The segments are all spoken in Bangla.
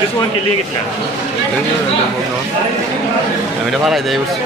This one ke liye kitna? আমি এটা ভাড়াই দেই বলছি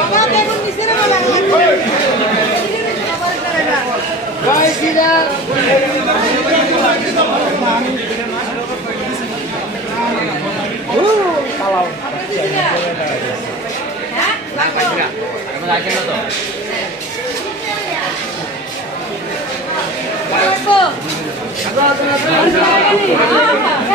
বাবা বেগুন নিচে রে বাবা জয় শ্রীরাম চালাও হ্যাঁ লাগো আমরা রাখেন না তো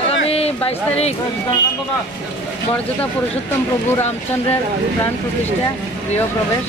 আগামী 22 তারিখ মর্যাদা পুরুষোত্তম প্রভু রামচন্দ্রের প্রাণ প্রতিষ্ঠা গৃহপ্রবেশ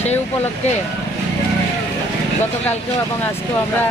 সেই উপলক্ষে গতকালকেও এবং আজকেও আমরা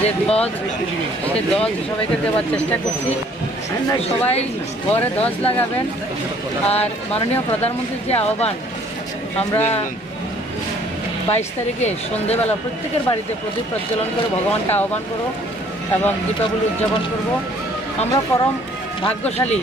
যে ধ্বজ সেই ধ্বজ সবাইকে দেওয়ার চেষ্টা করছি। সবাই ঘরে ধ্বজ লাগাবেন আর মাননীয় প্রধানমন্ত্রীর যে আহ্বান আমরা 22 তারিখে সন্ধেবেলা প্রত্যেকের বাড়িতে প্রদীপ প্রজ্বলন করে ভগবানকে আহ্বান করব এবং দীপাবলি উদযাপন করব। আমরা পরম ভাগ্যশালী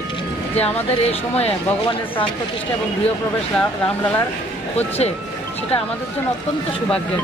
যে আমাদের এই সময়ে ভগবানের প্রাণ প্রতিষ্ঠা এবং গৃহপ্রবেশ রামলালার হচ্ছে, সেটা আমাদের জন্য অত্যন্ত সৌভাগ্যের।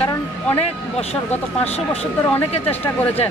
কারণ অনেক বছর, গত 500 বছর ধরে অনেকে চেষ্টা করেছেন,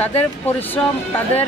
তাদের পরিশ্রম, তাদের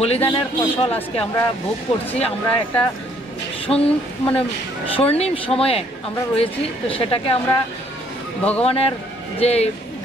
বলিদানের ফসল আজকে আমরা ভোগ করছি। আমরা একটা মানে স্বর্ণিম সময়ে আমরা রয়েছি, তো সেটাকে আমরা ভগবানের যে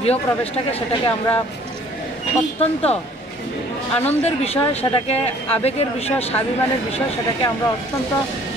গৃহপ্রবেশটাকে সেটাকে আমরা অত্যন্ত আনন্দের বিষয়, সেটাকে আবেগের বিষয়, স্বাভিমানের বিষয়, সেটাকে আমরা অত্যন্ত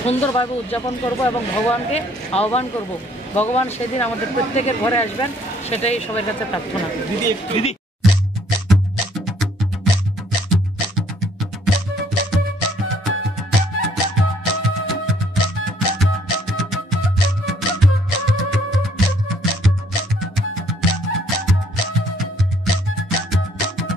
সুন্দরভাবে উদযাপন করব এবং ভগবানকে আহ্বান করব। ভগবান সেদিন আমাদের প্রত্যেকের ঘরে আসবেন, সেটাই সবার কাছে প্রার্থনা।